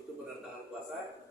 begitu penentangan kuasa,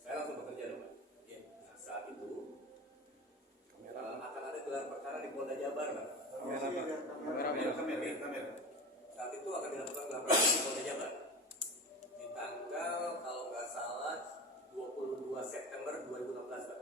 saya langsung bekerja dong, Pak. Ya. Nah, saat itu akan ada gelar perkara di Polda Jabar, Pak. Kamera. Saat itu akan dilakukan gelar perkara di Polda Jabar di tanggal kalau nggak salah 22 September 2016, Pak.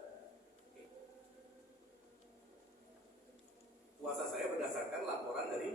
Kuasa saya berdasarkan laporan dari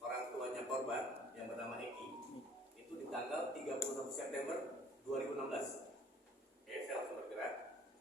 orang tuanya korban yang bernama Eki itu di tanggal 31 September 2016. Saya langsung bergerak,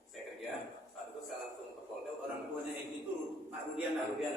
saya kerja. Saat itu saya langsung ke Polda. Orang tuanya Eki itu Pak Rudiana. Ya.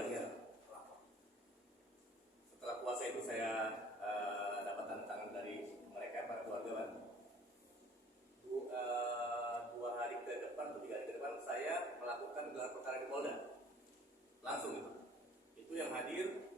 Setelah kuasa itu saya dapat tanda tangan dari mereka, para keluarga, Pak. 2 hari ke depan atau 3 hari ke depan saya melakukan gelar perkara di Polda. Langsung itu yang hadir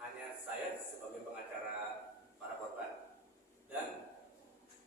hanya saya sebagai pengacara para korban dan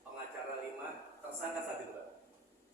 pengacara 5 tersangka saat itu, Pak.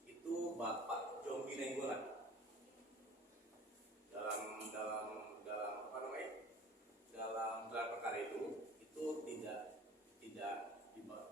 Itu Bapak Jombi Nenggolan. Dalam gelar perkara itu tidak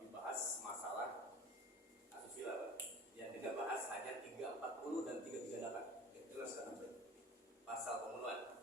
dibahas masalah asusila, Pak. Yang kita bahas hanya 340 dan 338. Jelaskan pasal pembunuhan.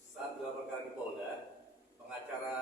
Saat gelar perkara di Polda, pengacara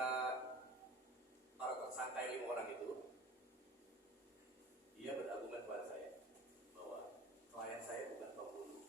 para tersangka yang 5 orang itu, dia berargumen kepada saya bahwa klien saya bukan pembunuh.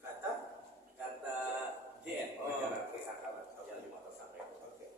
Kata JN, pengacara tersangka yang 5 tersangka itu. Oke.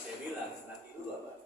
Saya bilang nanti dulu, Pak.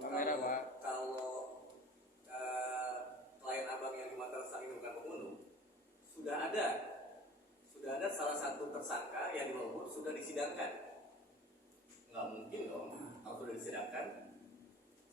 Kamera, Pak. Kalau klien abang yang 5 tersangka ini bukan pembunuh, sudah ada salah satu tersangka yang di bawah umur sudah disidangkan. Nggak mungkin dong kalau sudah disidangkan.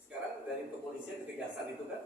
Sekarang dari kepolisian ke kejaksaan itu kan,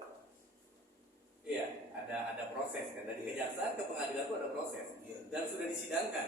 iya ada proses kan, dari kejaksaan ke pengadilan itu ada proses dan sudah disidangkan.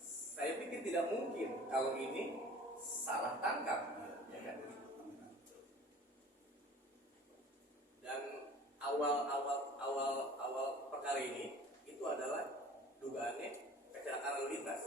Saya pikir tidak mungkin kalau ini salah tangkap, ya kan? Dan awal perkara ini itu adalah dugaannya kecelakaan lalu lintas.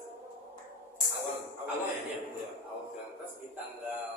Awalnya awal lintas di tanggal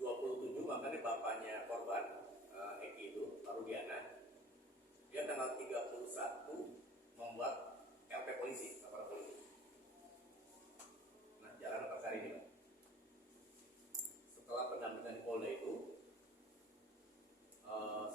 27, makanya bapaknya korban Eki itu Pak Rudiana, dia tanggal 31 membuat LP polisi, laporan polisi. Nah, jalan perkara ini, Pak. Setelah pendampingan di Polda itu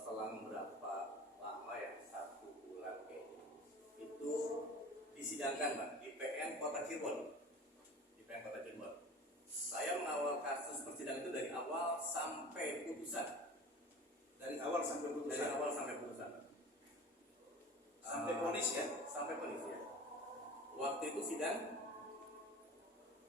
selang berapa lama ya, 1 bulan itu disidangkan, Pak, di PN Kota Cirebon. Saya mengawal kasus persidangan itu dari awal sampai putusan. Dari awal sampai putusan. Sampai vonis ya? Sampai vonis ya. Waktu itu sidang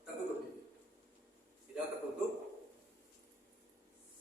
tertutup.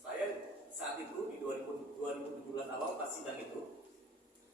Saya saat itu di 2017 awal pas sidang itu,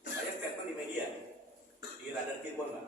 saya statement di media di Radar Cirebon, Pak.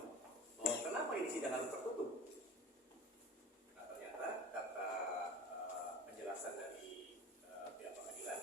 Oh, kenapa ini sidang harus tertutup? Nah, ternyata kata penjelasan dari pihak pengadilan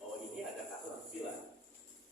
bahwa ini ada kasus asusila.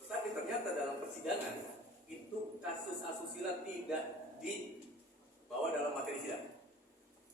Tetapi ternyata dalam persidangan itu kasus asusila tidak dibawa dalam materi sidang.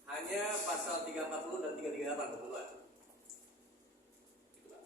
Hanya pasal 340 dan 338 pembunuhan. Itu, Pak.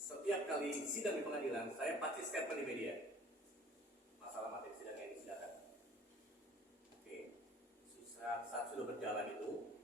Setiap kali sidang di pengadilan, saya pasti statement di media masalah materi sidang yang disidangkan. Oke, saat sudah berjalan itu,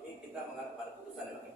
ini kita mengarah pada putusan ya, Pak.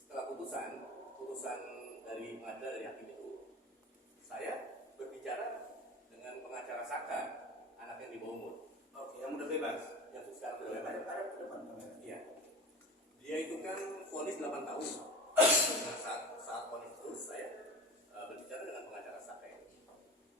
Setelah putusan dari pengadilan dari hakim itu, saya berbicara dengan pengacara Saka, anak yang di bawah umur. Oke, yang udah bebas. Yang sekarang sudah bebas. Ada ke depan kamera. Iya. Dia itu kan vonis 8 tahun. Nah, saat vonis itu saya berbicara dengan pengacara Saka ini.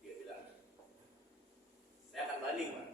Dia bilang, saya akan banding, Pak.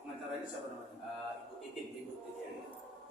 Pengacara ini siapa namanya? Ibu Titin.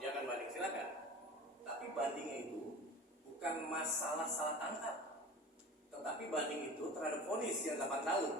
Dia akan banding, silakan. Tapi bandingnya itu bukan masalah salah tangkap, tetapi banding itu terhadap vonis yang 8 tahun.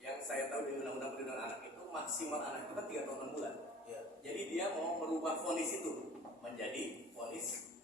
Yang saya tahu di Undang-Undang Perlindungan Anak itu maksimal anak itu kan 3 tahun 6 bulan. Ya. Jadi dia mau merubah vonis itu menjadi vonis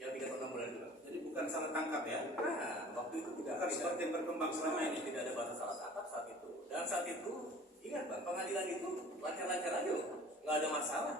yang 3 tahun 6 bulan juga. Jadi bukan salah tangkap ya? Nah, waktu itu tidak seperti yang berkembang selama ini. Tidak ada bahasa salah tangkap saat itu. Dan saat itu ingat Bang, pengadilan itu lancar-lancar aja loh, nggak ada masalah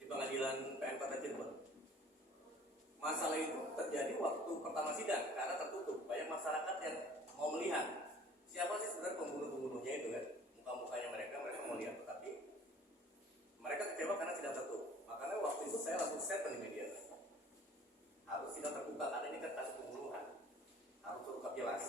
di pengadilan PN Kota Cirebon. Masalah itu terjadi waktu pertama sidang karena tertutup, banyak masyarakat yang mau melihat siapa sih sebenarnya pembunuh-pembunuhnya itu kan, muka-mukanya mereka mau lihat, tetapi mereka kecewa karena sidang tertutup. Makanya waktu itu saya langsung statement di media, harus sidang terbuka karena ini kan kasus pembunuhan, harus terungkap jelas.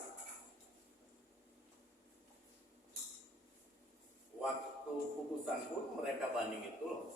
Waktu putusan pun mereka banding itu loh,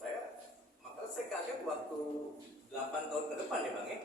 makanya saya kaget waktu 8 tahun ke depan ya Bang ya,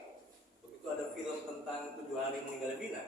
begitu ada film tentang 7 hari meninggal Vina,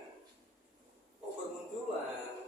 kok bermunculan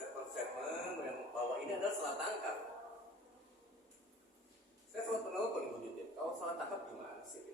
statement yang bahwa ini adalah salah tangkap. Saya sempat menelpon Ibu Judit, kalau salah tangkap gimana sih?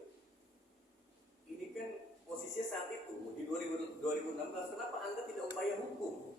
Ini kan posisinya saat itu di 2016, kenapa Anda tidak upaya hukum?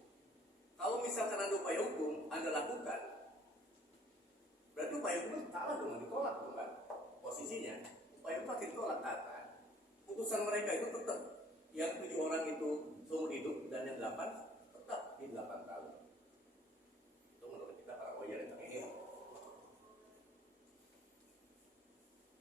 Kalau misalkan ada upaya hukum Anda lakukan, berarti upaya hukum salah dong, ditolak dong kan? Posisinya upaya hukum ditolak kata. Putusan mereka itu tetap yang 7 orang itu seumur hidup dan yang 8 tetap di 8 tahun. Itu menurut kita para lawyer yang ini.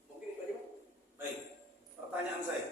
Mungkin itu aja. Baik, pertanyaan saya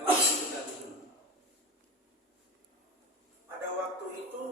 langsung dari sini. Pada waktu itu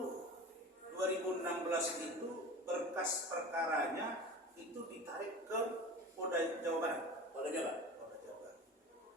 2016 itu berkas perkaranya itu ditarik ke Polda Jawa Barat. Polda Jawa.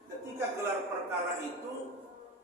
Ketika gelar perkara itu,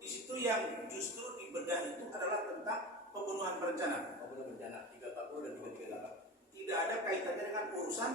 di situ yang justru dibedah itu adalah tentang pembunuhan berencana. Pembunuhan berencana 340 dan 338. Tidak ada kaitannya dengan urusan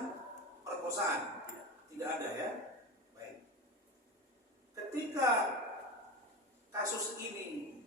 perkosaan. Tidak ada ya. Baik. Ketika kasus ini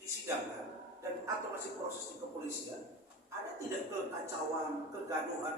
disidangkan dan atau masih proses di kepolisian, ada tidak kekacauan, kegaduhan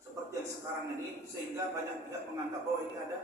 seperti yang sekarang ini sehingga banyak pihak menganggap bahwa ini ada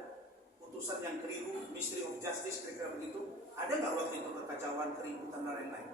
putusan yang keliru, mystery of justice kira-kira begitu? Ada nggak waktu itu kekacauan, keributan dan lain-lain?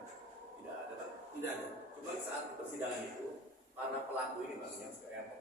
Tidak ada Bang. Tidak ada. Cuma saat persidangan itu para pelaku ini Bang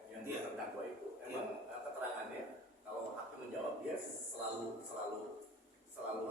yang terdakwa itu memang keterangannya kalau hakim menjawab dia selalu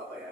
apa ya?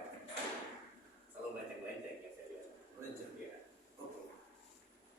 Selalu melenceng-lenceng ya saya lihat. Melenceng. Ya. Oke.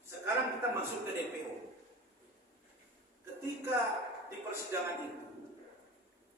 Sekarang kita masuk ke DPO. Ketika di persidangan itu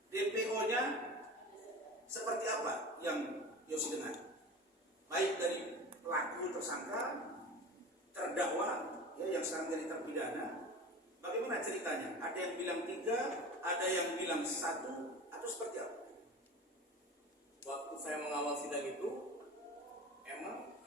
DPO-nya seperti apa yang Yosi dengar? Baik dari pelaku tersangka, terdakwa, ya yang sekarang jadi terpidana. Bagaimana ceritanya? Ada yang bilang 3, ada yang bilang 1, atau seperti apa? Waktu saya mengawal sidang itu, memang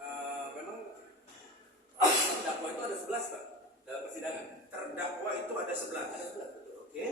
terdakwa itu ada 11 Pak dalam persidangan. Terdakwa itu ada 11. Ada 11 betul. Oke.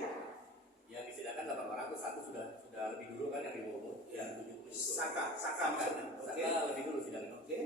Yang disidangkan 8 orang itu satu sudah lebih dulu kan yang di umum. Ya. Yang 7 Saka maksudnya. Oke. Saka lebih dulu sidangnya. Oke.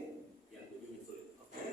Yang 7 nyusul. Oke.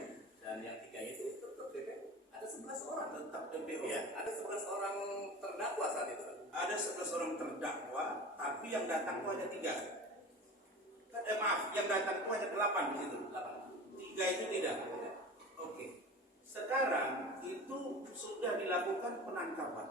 Dan yang 3 itu tetap DPO. Ada 11 orang. Tetap DPO. Iya, ada 11 orang terdakwa saat itu. Ada 11 orang terdakwa, tapi yang datang itu hanya 3. Maaf, yang datang itu hanya 8 di situ. 3 itu tidak. Oke. Sekarang itu sudah dilakukan penangkapan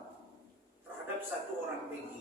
terhadap 1 orang PG.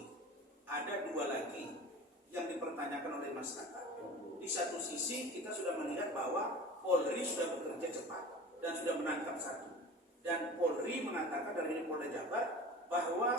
Ada 2 lagi yang dipertanyakan oleh masyarakat. Di satu sisi kita sudah melihat bahwa Polri sudah bekerja cepat dan sudah menangkap 1. Dan Polri mengatakan dari Polda Jabar bahwa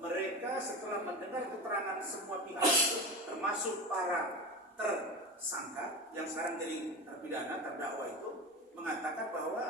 mereka setelah mendengar keterangan semua pihak termasuk para tersangka yang sekarang jadi terpidana, terdakwa itu mengatakan bahwa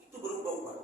itu berubah-ubah.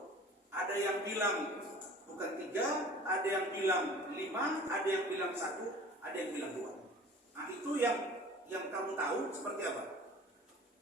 Ada yang bilang bukan 3, ada yang bilang 5, ada yang bilang 1, ada yang bilang 2. Nah itu yang kamu tahu seperti apa?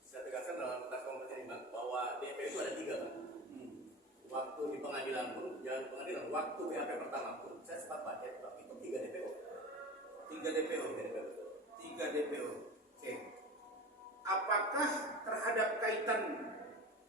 Saya tegaskan dalam press conference ini Bang, bahwa DPO itu ada 3 Bang. Waktu di pengadilan pun, jangan pengadilan, waktu BAP pertama pun saya sempat baca Bang, itu 3 DPO. 3 DPO. 3 DPO. Oke. Apakah terhadap kaitan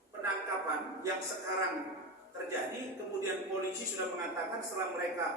penangkapan yang sekarang terjadi, kemudian polisi sudah mengatakan setelah mereka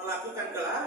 melakukan gelar,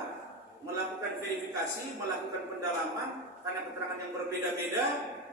melakukan verifikasi, melakukan pendalaman karena keterangan yang berbeda-beda,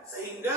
sehingga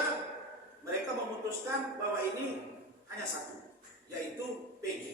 mereka memutuskan bahwa ini hanya 1, yaitu PG.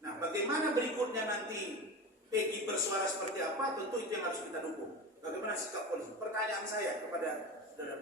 Nah, bagaimana berikutnya nanti PG bersuara seperti apa, tentu itu yang harus kita dukung. Bagaimana sikap polisi? Pertanyaan saya kepada saudara.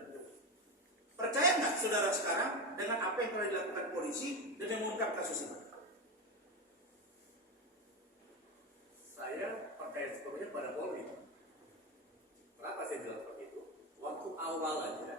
Percaya nggak saudara sekarang dengan apa yang telah dilakukan polisi dan yang mengungkap kasus ini? Saya percaya sepenuhnya pada Polri. Kenapa saya bilang seperti itu? Waktu awal aja,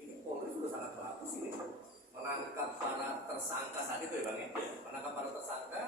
ini Polri sudah sangat bagus ini menangkap para tersangka saat itu ya Bang ya. Menangkap para tersangka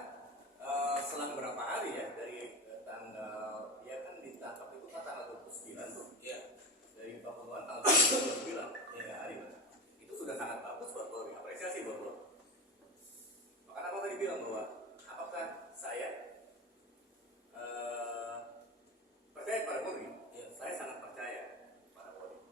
selang berapa hari ya dari tanggal dia kan ditangkap itu kan tanggal 29 tuh. Ya. Dari pembunuhan tanggal 29 ya hari itu sudah sangat bagus buat Polri, apresiasi buat Polri. Makanya aku tadi bilang bahwa apakah saya percaya pada Polri? Ya, saya sangat percaya pada Polri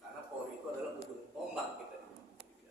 karena Polri itu adalah ujung tombak kita.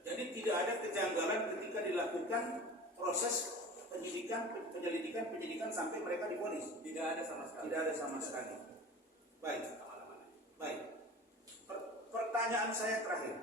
Jadi tidak ada kejanggalan ketika dilakukan proses penyelidikan sampai mereka divonis. Tidak ada sama sekali. Tidak ada sama sekali. Baik. Aman-aman. Baik. Pertanyaan saya terakhir.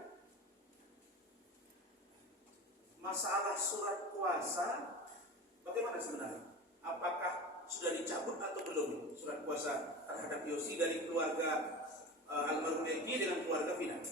Masalah surat kuasa bagaimana sebenarnya? Apakah sudah dicabut atau belum surat kuasa terhadap Yosi dari keluarga almarhum Eki dengan keluarga Vina?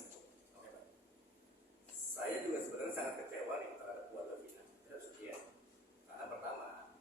Saya juga sebenarnya sangat kecewa nih terhadap keluarga Vina. Ya. Karena pertama,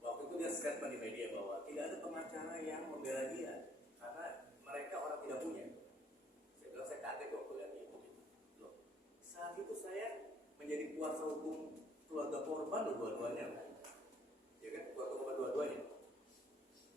waktu itu dia statement di media bahwa tidak ada pengacara yang membela dia karena mereka orang tidak punya. Saya bilang saya kaget waktu lihat itu. Loh, saat itu saya menjadi kuasa hukum keluarga korban dua-duanya, ya kan, keluarga korban dua-duanya.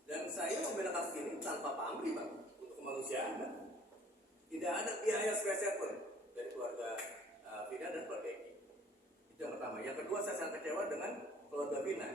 Dan saya membela kasus ini tanpa pamrih Bang, untuk kemanusiaan kan. Tidak ada biaya spesial pun dari keluarga Vina dan keluarga Eki. Itu yang pertama. Yang kedua, saya sangat kecewa dengan keluarga Vina.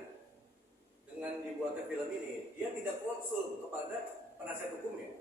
Dengan dibuatnya film ini, dia tidak konsul kepada penasihat hukumnya.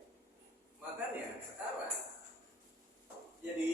Makanya sekarang jadi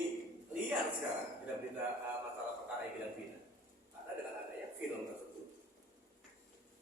liar sekarang tidak berita masalah perkara Eki dan Vina. Karena dengan adanya film tersebut.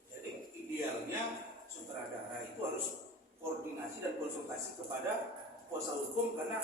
Jadi idealnya sutradara itu harus koordinasi dan konsultasi kepada kuasa hukum karena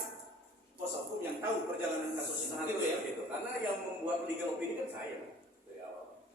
kuasa hukum yang tahu perjalanan kasus ini gitu ya. Gitu. Karena yang membuat legal opinion kan saya dari awal.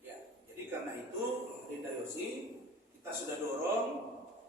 Ya, jadi karena itu Linda Yosi kita sudah dorong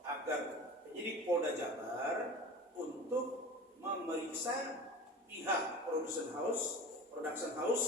agar penyidik Polda Jabar untuk memeriksa pihak production house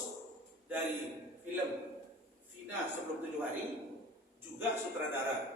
dari film Vina Sebelum 7 Hari juga sutradara.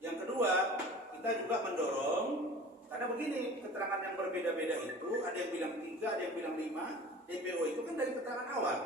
Yang kedua, kita juga mendorong karena begini, keterangan yang berbeda-beda itu ada yang bilang 3, ada yang bilang 5. DPO itu kan dari keterangan awal.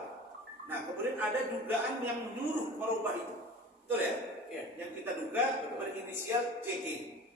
Nah, kemudian ada dugaan yang menyuruh merubah itu. Betul ya? Ya. Yang kita duga berinisial JG,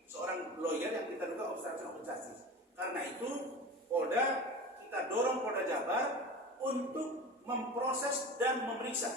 seorang lawyer yang kita duga obstruction of justice. Karena itu, kita dorong Polda Jabar untuk memproses dan memeriksa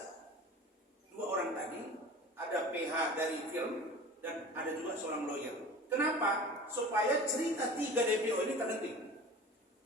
2 orang tadi. Ada PH dari film dan ada juga seorang lawyer. Kenapa? Supaya cerita 3 DPO ini terhenti.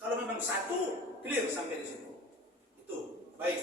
Kalau memang 1 clear sampai di situ. Itu baik.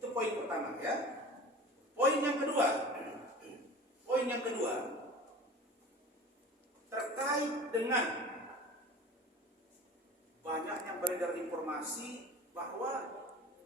Itu poin pertama ya. Poin yang kedua terkait dengan banyaknya beredar informasi bahwa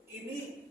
ini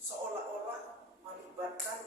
seolah-olah melibatkan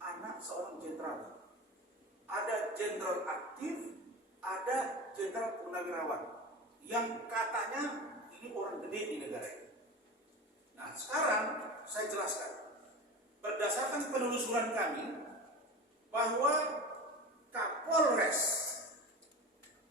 anak seorang jenderal. Ada jenderal aktif, ada jenderal purnawirawan yang katanya ini orang gede di negara ini. Nah, sekarang saya jelaskan. Berdasarkan penelusuran kami bahwa Kapolres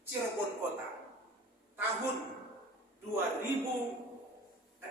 Cirebon Kota tahun 2016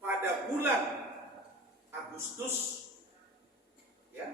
pada bulan Agustus ya,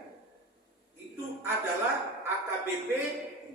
itu adalah AKBP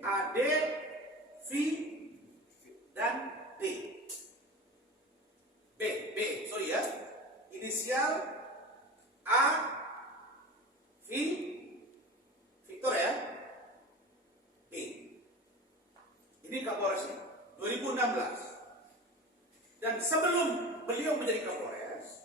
AD, V dan D. Sorry ya. Inisial A, V, Victor ya, D. Ini Kapolresnya 2016. Dan sebelum beliau menjadi Kapolres,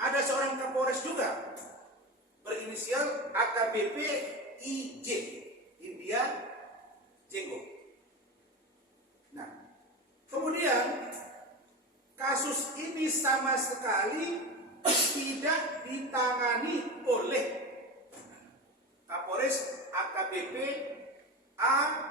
ada seorang Kapolres juga berinisial AKBP IJ, India Jenggo. Nah, kemudian kasus ini sama sekali tidak ditangani oleh Kapolres AKBP A,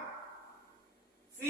V,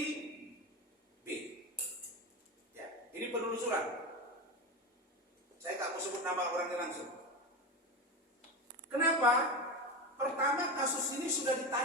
B.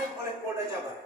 ditarik oleh Polda Jabar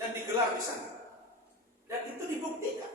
dan digelar di sana. Dan itu dibuktikan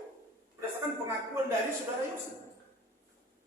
berdasarkan pengakuan dari saudara Yusuf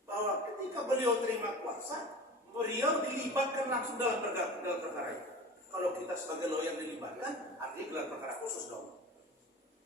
bahwa ketika beliau terima kuasa, beliau dilibatkan langsung dalam perkara itu. Kalau kita sebagai lawyer dilibatkan, artinya gelar perkara khusus dong.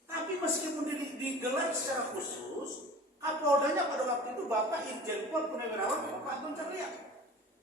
Tapi meskipun digelar secara khusus, Kapoldanya pada waktu itu Bapak Irjen Pol Purnawirawan Bapak Anton Carlyan.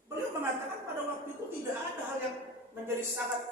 Beliau mengatakan pada waktu itu tidak ada hal yang menjadi sangat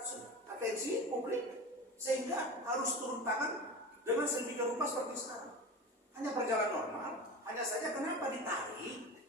atensi publik sehingga harus turun tangan dengan sedemikian rupa seperti sekarang. Hanya berjalan normal, hanya saja kenapa ditarik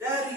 dari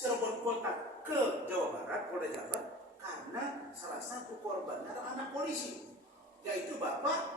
Cirebon Kota ke Jawa Barat, Polda Jabar, karena salah satu korbannya adalah anak polisi, yaitu Bapak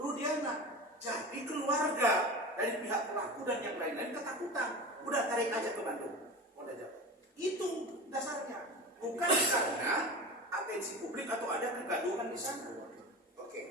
Rudiana. Jadi keluarga dari pihak pelaku dan yang lain-lain ketakutan. Udah tarik aja ke Bandung, Polda Jabar. Itu dasarnya. Bukan karena atensi publik atau ada kegaduhan di sana. Oke.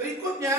Berikutnya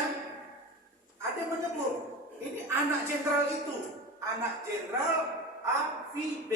ada yang menyebut ini anak jenderal itu, anak jenderal AVB.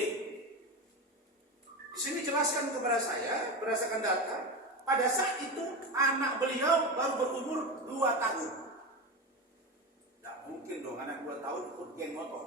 Di sini jelaskan kepada saya berdasarkan data, pada saat itu anak beliau baru berumur 2 tahun. Tidak mungkin dong anak 2 tahun ikut geng motor.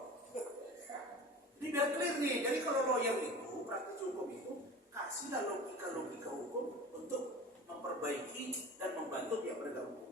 Ini biar clear nih. Jadi kalau lawyer itu, praktisi hukum itu, kasihlah logika-logika hukum untuk memperbaiki dan membantu pihak penegak hukum.